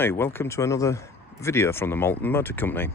Hi, welcome to another video from the Malton Motor Company.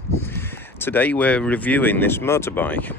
Today we're reviewing this motorbike.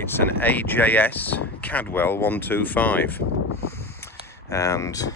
It's an AJS CADWELL 125 and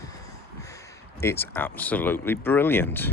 it's absolutely brilliant.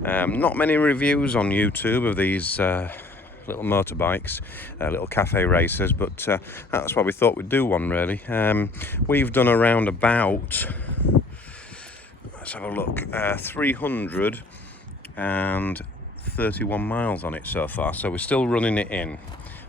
Not many reviews on YouTube of these little motorbikes, little cafe racers, but that's why we thought we'd do one really. We've done around about, let's have a look, 331 miles on it so far, so we're still running it in.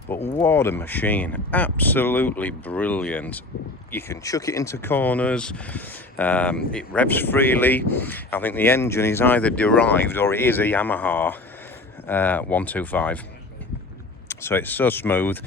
But what a machine, absolutely brilliant. You can chuck it into corners, it revs freely. I think the engine is either derived or it is a Yamaha 125. So it's so smooth,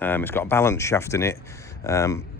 it's got a balance shaft in it.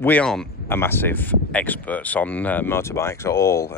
We aren't a massive experts on motorbikes at all.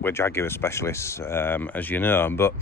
We're Jaguar specialists, as you know, but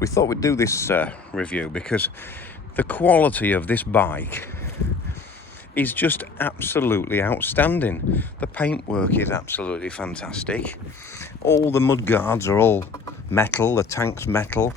we thought we'd do this review because the quality of this bike is just absolutely outstanding. The paintwork is absolutely fantastic. All the mudguards are all metal, the tank's metal.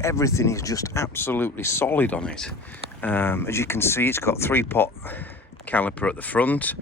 Everything is just absolutely solid on it. As you can see, it's got 3-pot caliper at the front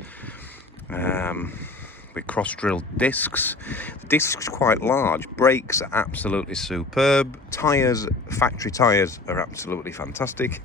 with cross-drilled discs. The discs quite large. Brakes are absolutely superb. Tyres, factory tyres, are absolutely fantastic.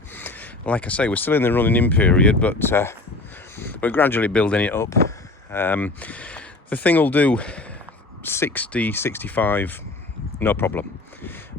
Like I say, we're still in the running-in period, but we're gradually building it up. The thing will do 60, 65, no problem.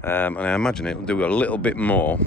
And I imagine it'll do a little bit more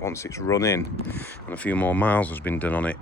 once it's run in and a few more miles has been done on it.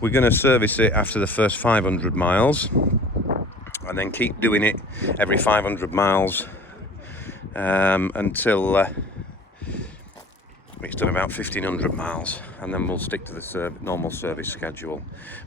We're going to service it after the first 500 miles and then keep doing it every 500 miles until it's done about 1500 miles, and then we'll stick to the normal service schedule.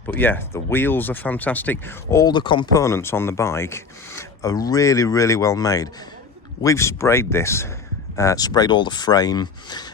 But yeah, the wheels are fantastic. All the components on the bike are really, really well made. We've sprayed this, sprayed all the frame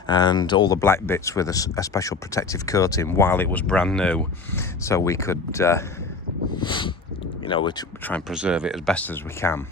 and all the black bits with a special protective coating while it was brand new, so we could, we try and preserve it as best as we can.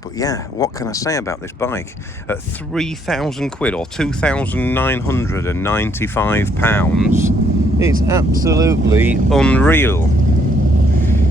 But yeah, what can I say about this bike? At 3,000 quid or £2,995, it's absolutely unreal.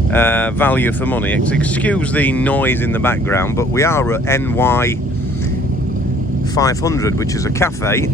Value for money. Excuse the noise in the background, but we are at NY500, which is a cafe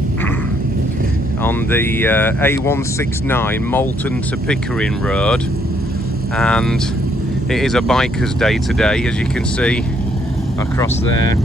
on the A169 Malton to Pickering Road, and it is a biker's day today, as you can see across there. A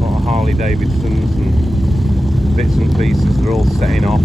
lot of Harley Davidsons and bits and pieces, they're all setting off.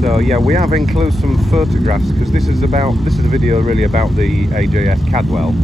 So yeah, we have included some photographs because this is a video really about the AJS CADWELL,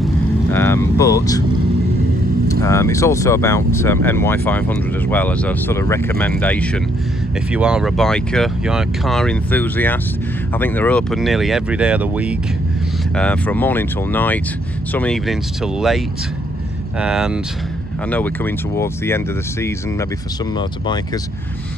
but it's also about NY500 as well, as a sort of recommendation. If you are a biker, you're a car enthusiast, I think they're open nearly every day of the week, from morning till night, some evenings till late. And I know we're coming towards the end of the season, maybe for some motorbikers,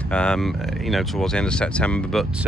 towards the end of September, but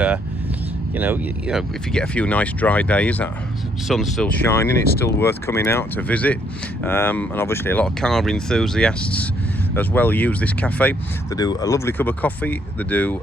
if you get a few nice dry days, that sun's still shining, it's still worth coming out to visit. And obviously a lot of car enthusiasts as well use this cafe. They do a lovely cup of coffee, they do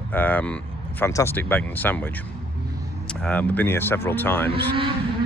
fantastic bacon sandwich. We've been here several times,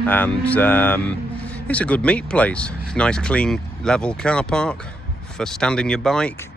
and it's a good meat place. Nice clean level car park for standing your bike,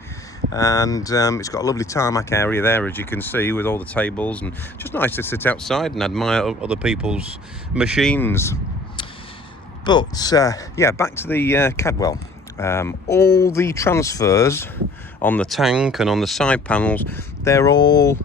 and it's got a lovely tarmac area there, as you can see, with all the tables, and just nice to sit outside and admire other people's machines. But yeah, back to the CADWELL. All the transfers on the tank and on the side panels, they're all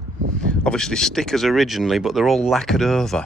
obviously stickers originally, but they're all lacquered over,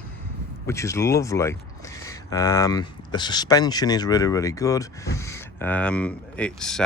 which is lovely. The suspension is really, really good. It's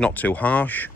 not too harsh,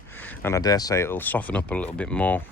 and I dare say it'll soften up a little bit more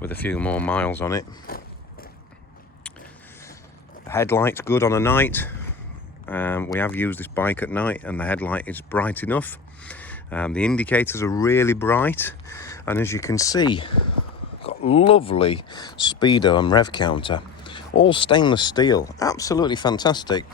with a few more miles on it. The headlight's good on a night. We have used this bike at night and the headlight is bright enough. The indicators are really bright, and as you can see, got lovely speedo and rev counter. all stainless steel, absolutely fantastic.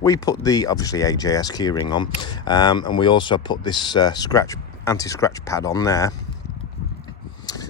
We put the obviously AJS keyring on, and we also put this anti-scratch pad on there,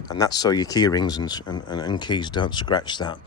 and that's so your key rings and keys don't scratch that.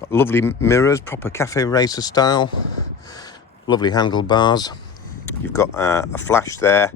Got lovely mirrors, proper cafe racer style, lovely handlebars. You've got a flash there,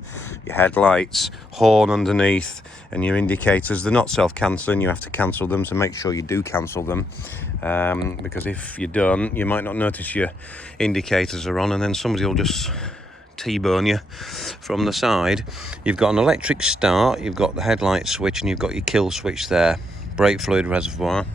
your headlights, horn underneath, and your indicators. They're not self-cancelling, you have to cancel them, so make sure you do cancel them, because if you don't, you might not notice your indicators are on, and then somebody will just T-bone you from the side. You've got an electric start, you've got the headlight switch, and you've got your kill switch there, brake fluid reservoir.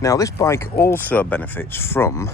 Now this bike also benefits from,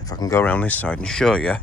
if I can go around this side and show you,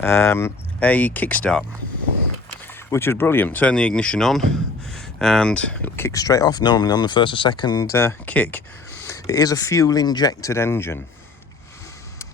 a kickstart, which is brilliant. Turn the ignition on and it'll kick straight off, normally on the first or second kick. It is a fuel injected engine,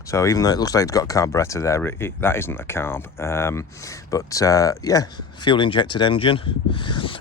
so even though it looks like it's got a carburetor there, that isn't a carb, but yeah, fuel injected engine.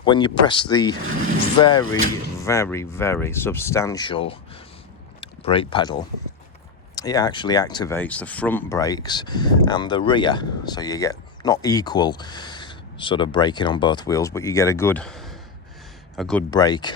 When you press the very, very, very substantial brake pedal, it actually activates the front brakes and the rear, so you get not equal sort of braking on both wheels, but you get a good brake,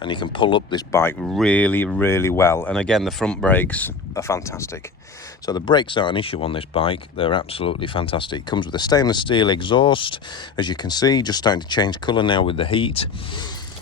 and you can pull up this bike really, really well. And again, the front brakes are fantastic, so the brakes aren't an issue on this bike. They're absolutely fantastic. It comes with a stainless steel exhaust, as you can see, just starting to change colour now with the heat.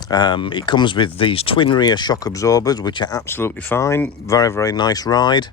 It comes with these twin rear shock absorbers, which are absolutely fine. Very, very nice ride.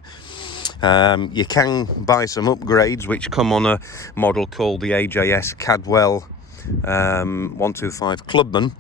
You can buy some upgrades which come on a model called the AJS CADWELL 125 Clubman,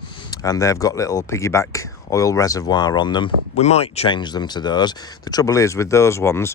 and they've got little piggyback oil reservoir on them. We might change them to those. The trouble is with those ones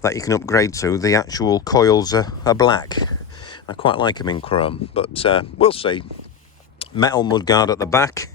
that you can upgrade to, the actual coils are black. I quite like them in chrome, but we'll see. Metal mudguard at the back.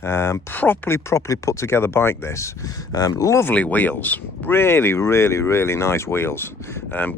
Properly put together bike this. Lovely wheels, really, really, really nice wheels.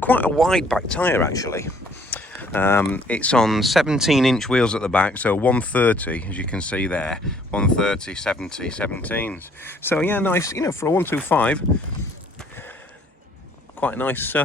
Quite a wide back tyre actually. It's on 17-inch wheels at the back, so 130, as you can see there, 130, 70, 17s. So yeah, nice, you know, for a 125, quite a nice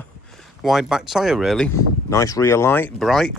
wide back tyre really. Nice rear light, bright,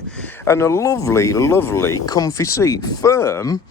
and a lovely, lovely comfy seat. Firm,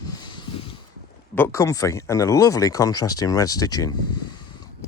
but comfy, and a lovely contrasting red stitching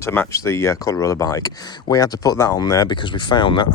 to match the colour of the bike. We had to put that on there because we found that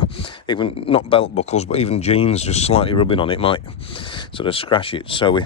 even, not belt buckles, but even jeans just slightly rubbing on it might sort of scratch it. So we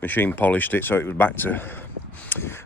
machine polished it so it was back to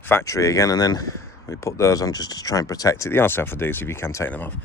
factory again, and then we put those on just to try and protect it. They are self-adhesive, you can take them off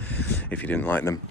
if you didn't like them.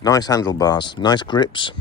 Nice handlebars, nice grips,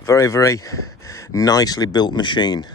very, very nicely built machine.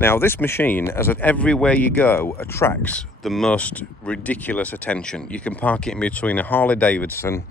Now this machine, as at everywhere you go, attracts the most ridiculous attention. You can park it in between a Harley Davidson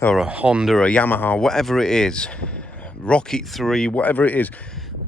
or a Honda or a Yamaha, whatever it is, Rocket 3, whatever it is.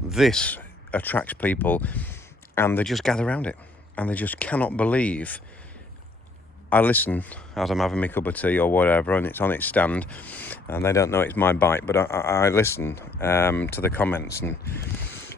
This attracts people, and they just gather around it, and they just cannot believe. I listen as I'm having my cup of tea or whatever, and it's on its stand, and they don't know it's my bike, but I listen to the comments. And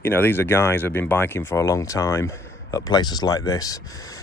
you know, these are guys who've been biking for a long time at places like this,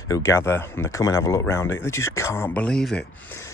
who gather and they come and have a look around it. They just can't believe it.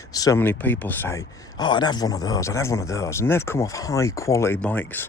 So many people say, oh, I'd have one of those, I'd have one of those, and they've come off high quality bikes,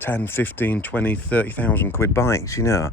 10, 15, 20, 30,000 quid bikes, you know.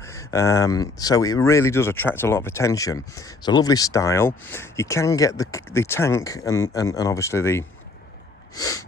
So it really does attract a lot of attention. It's a lovely style. You can get the tank and obviously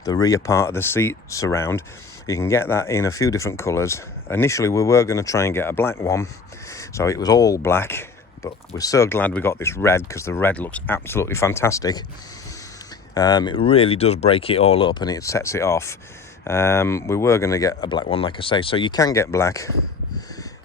the rear part of the seat surround. You can get that in a few different colours. Initially we were going to try and get a black one, so it was all black, but we're so glad we got this red, because the red looks absolutely fantastic. It really does break it all up and it sets it off. We were going to get a black one, like I say, so you can get black.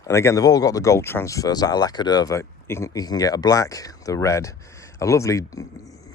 And again, they've all got the gold transfers that are lacquered over. You can get a black, the red, a lovely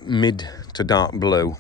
mid to dark blue.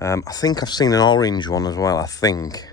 I think I've seen an orange one as well, I think.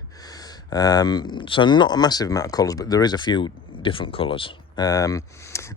So not a massive amount of colours, but there is a few different colours. Now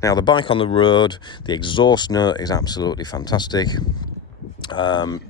the bike on the road, the exhaust note is absolutely fantastic.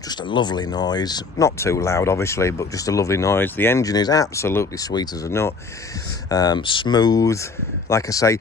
Just a lovely noise, not too loud obviously, but just a lovely noise. The engine is absolutely sweet as a nut, smooth, like I say,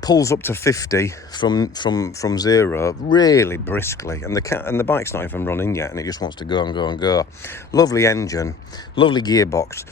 pulls up to 50 from 0 really briskly, and the bike's not even running yet, and it just wants to go and go and go. Lovely engine, lovely gearbox.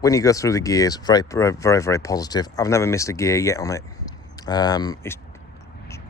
When you go through the gears, very, very, very, very positive. I've never missed a gear yet on it. It's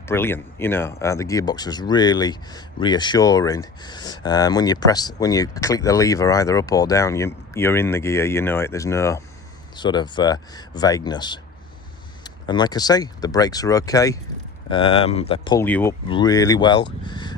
brilliant, you know. The gearbox is really reassuring. When you click the lever either up or down, you're in the gear, you know it. There's no sort of vagueness. And like I say, the brakes are okay. They pull you up really well.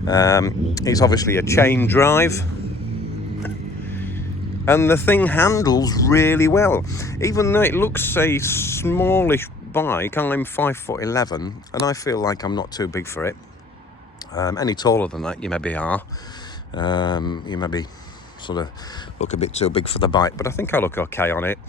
It's obviously a chain drive, and the thing handles really well. Even though it looks a smallish bike, I'm 5'11", and I feel like I'm not too big for it. Any taller than that, you maybe are. You maybe sort of look a bit too big for the bike, but I think I look okay on it.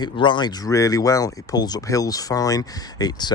It rides really well. It pulls up hills fine. It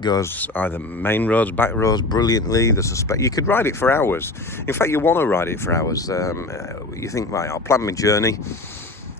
goes either main roads, back roads brilliantly. You could ride it for hours. In fact, you want to ride it for hours. You think, right, I'll plan my journey.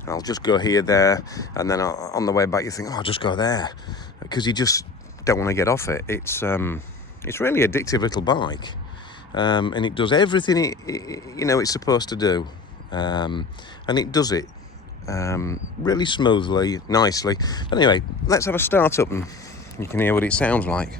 I'll just go here, there, and then on the way back you think, oh, I'll just go there, because you just don't want to get off it. It's really addictive little bike, and it does everything it's supposed to do, and it does it really smoothly, nicely. But anyway, let's have a start up and you can hear what it sounds like.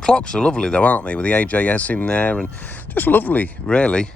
Clocks are lovely though, aren't they, with the AJS in there, and just lovely, really.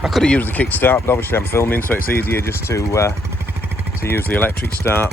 I could have used the kickstart, but obviously I'm filming, so it's easier just to use the electric start.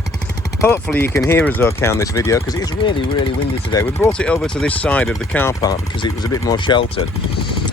Hopefully you can hear us okay on this video, because it's really, really windy today. We brought it over to this side of the car park because it was a bit more sheltered.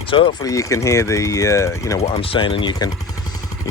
So hopefully you can hear the, what I'm saying, and you can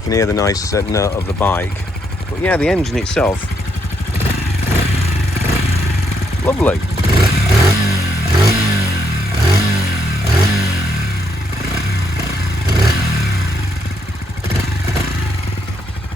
hear the nice note of the bike. But yeah, the engine itself, lovely.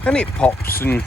And it pops, and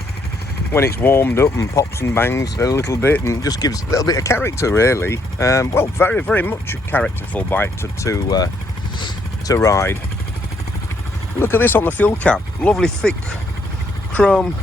when it's warmed up, and pops and bangs a little bit, and just gives a little bit of character, really. Well, very, very much a characterful bike to ride. Look at this on the fuel cap. Lovely thick chrome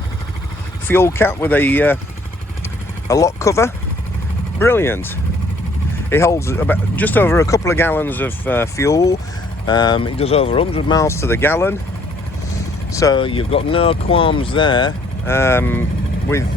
fuel cap with a lock cover. Brilliant. It holds about just over a couple of gallons of fuel. It does over 100 miles to the gallon. So you've got no qualms there with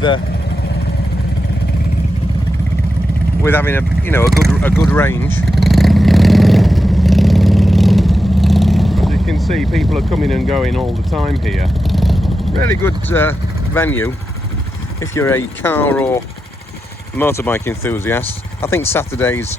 having a good range. As you can see, people are coming and going all the time here. Really good venue if you're a car or motorbike enthusiast. I think Saturdays,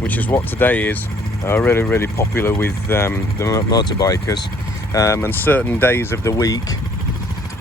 which is what today is, are really, really popular with the motorbikers. And certain days of the week,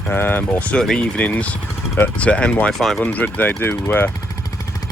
or certain evenings at NY500, they do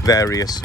various,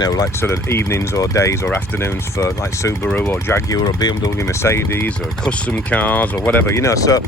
like sort of evenings or days or afternoons for like Subaru or Jaguar or BMW, Mercedes or custom cars or whatever, So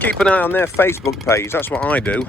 keep an eye on their Facebook page. That's what I do,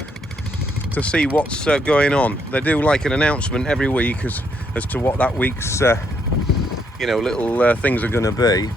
to see what's going on. They do like an announcement every week as to what that week's little things are going to be.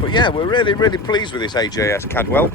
But yeah, we're really, really pleased with this AJS Cadwell.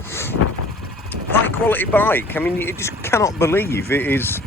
High quality bike. I mean, you just cannot believe it is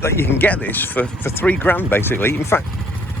that you can get this for £3,000 basically. In fact,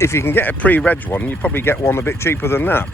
if you can get a pre-reg one, you probably get one a bit cheaper than that.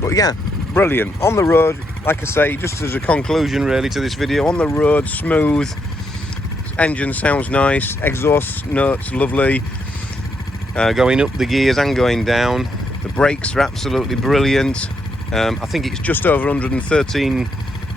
But yeah, brilliant. On the road, like I say, just as a conclusion really to this video, on the road, smooth. Engine sounds nice. Exhaust notes lovely. Going up the gears and going down. The brakes are absolutely brilliant. I think it's just over 113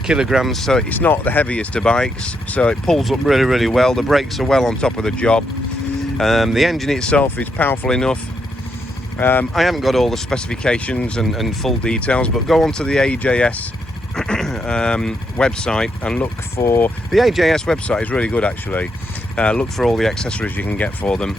kilograms, so it's not the heaviest of bikes, so it pulls up really, really well. The brakes are well on top of the job. The engine itself is powerful enough. I haven't got all the specifications and full details, but go onto the AJS website and look for... The AJS website is really good, actually. Look for all the accessories you can get for them,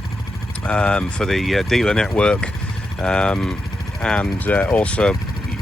for the dealer network. And also,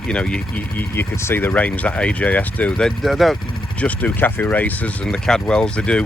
you could see the range that AJS do. They don't just do cafe racers and the Cadwells. They do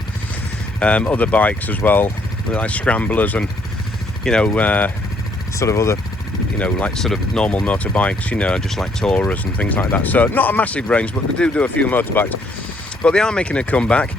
other bikes as well, like scramblers and sort of other you know, like sort of normal motorbikes, you know, just like Taurus and things like that. So not a massive range, but they do a few motorbikes. But they are making a comeback.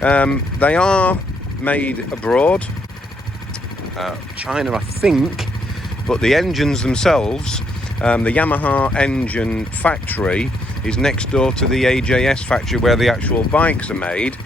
They are made abroad, China I think, but the engines themselves, the Yamaha engine factory is next door to the AJS factory where the actual bikes are made,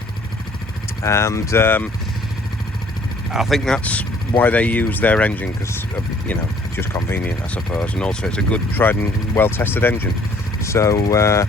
and I think that's why they use their engine, because you know, just convenient, I suppose, and also it's a good, tried and well tested engine. So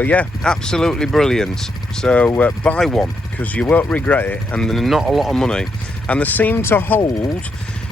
yeah, absolutely brilliant. So buy one, because you won't regret it, and they're not a lot of money, and they seem to hold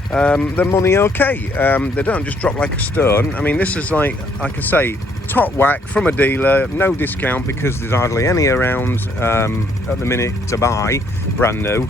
the money okay. They don't just drop like a stone. I mean, this is like I say, top whack from a dealer, no discount, because there's hardly any around at the minute to buy brand new.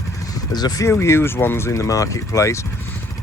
There's a few used ones in the marketplace.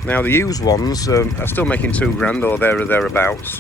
Now the used ones are still making £2,000 or there or thereabouts,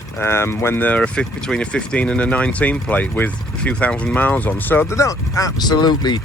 when they're between a 15 and a 19 plate with a few thousand miles on. So they don't absolutely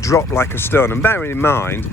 drop like a stone. And bearing in mind,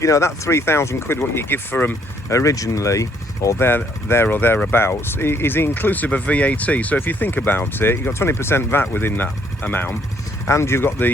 you know, that 3,000 quid what you give for them originally, or there or thereabouts, is inclusive of VAT. So if you think about it, you've got 20% VAT within that amount, and you've got the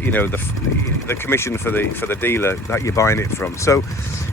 you know, the commission for the dealer that you're buying it from. So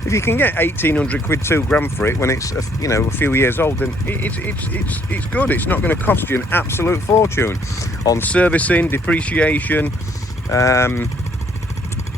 if you can get 1,800 quid, £2,000 for it when it's you know, a few years old, then it's good. It's not going to cost you an absolute fortune on servicing, depreciation,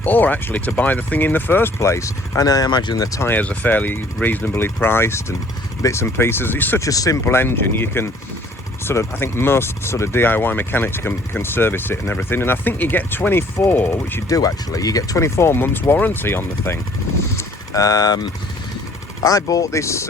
or actually to buy the thing in the first place. And I imagine the tyres are fairly reasonably priced and bits and pieces. It's such a simple engine, you can sort of, I think most sort of DIY mechanics can service it and everything. And I think you get 24, which you do actually, you get 24 months warranty on the thing. I bought this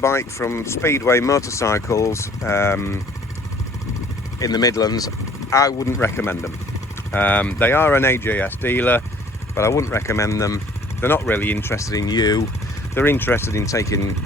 bike from Speedway Motorcycles in the Midlands. I wouldn't recommend them. They are an AJS dealer, but I wouldn't recommend them. They're not really interested in you. They're interested in taking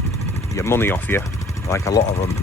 your money off you, like a lot of them.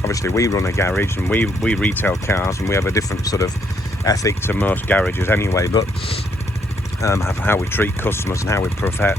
Obviously we run a garage and we retail cars, and we have a different sort of ethic to most garages anyway, but how we treat customers and how we prepare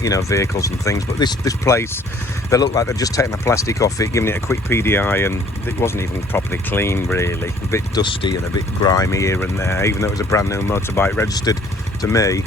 you know, vehicles and things. But this place, they look like they've just taken the plastic off it, giving it a quick PDI, and it wasn't even properly clean really. A bit dusty and a bit grimy here and there, even though it was a brand new motorbike registered to me.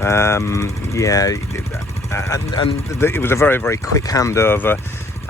Yeah, and it was a very, very quick handover.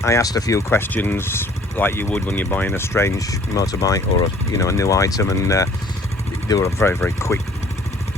I asked a few questions like you would when you're buying a strange motorbike or a new item, and they were a very, very quick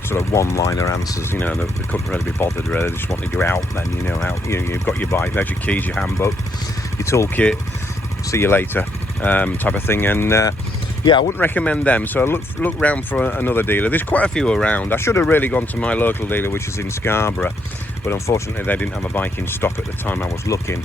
sort of one-liner answers. You know, they couldn't really be bothered really. They just wanted you out, then you've got your bike, there's your keys, your handbook, your toolkit, see you later type of thing. And yeah, I wouldn't recommend them. So I look round for another dealer. There's quite a few around. I should have really gone to my local dealer, which is in Scarborough, but unfortunately they didn't have a bike in stock at the time I was looking.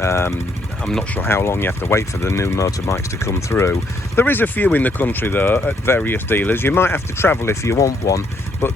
I'm not sure how long you have to wait for the new motorbikes to come through. There is a few in the country though at various dealers. You might have to travel if you want one, but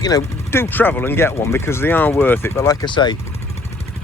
you know, do travel and get one, because they are worth it. But like I say,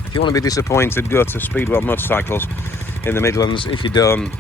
if you want to be disappointed, go to Speedwell Motorcycles in the Midlands. If you don't,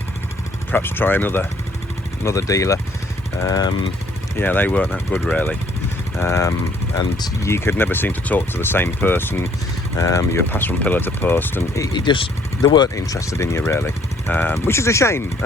perhaps try another dealer. Yeah, they weren't that good really. And you could never seem to talk to the same person. You pass from pillar to post, and they weren't interested in you really, which is a shame.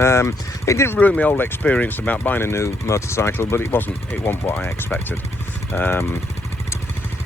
It didn't ruin my whole experience about buying a new motorcycle, but it wasn't what I expected.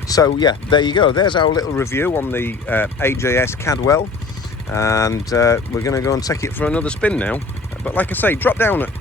So yeah, there you go. There's our little review on the AJS Cadwell, and we're going to go and take it for another spin now. But like I say, drop down at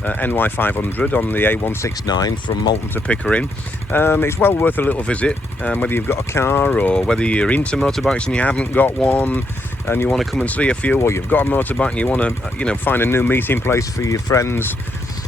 NY500 on the A169 from Malton to Pickering. It's well worth a little visit, whether you've got a car or whether you're into motorbikes and you haven't got one and you want to come and see a few, or you've got a motorbike and you want to find a new meeting place for your friends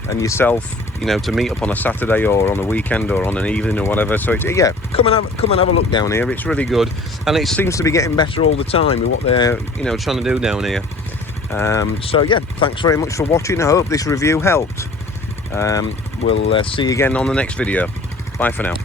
and yourself, to meet up on a Saturday or on a weekend or on an evening or whatever. So yeah, come and have a look down here. It's really good, and it seems to be getting better all the time with what they're trying to do down here. So yeah, thanks very much for watching. I hope this review helped. We'll see you again on the next video. Bye for now.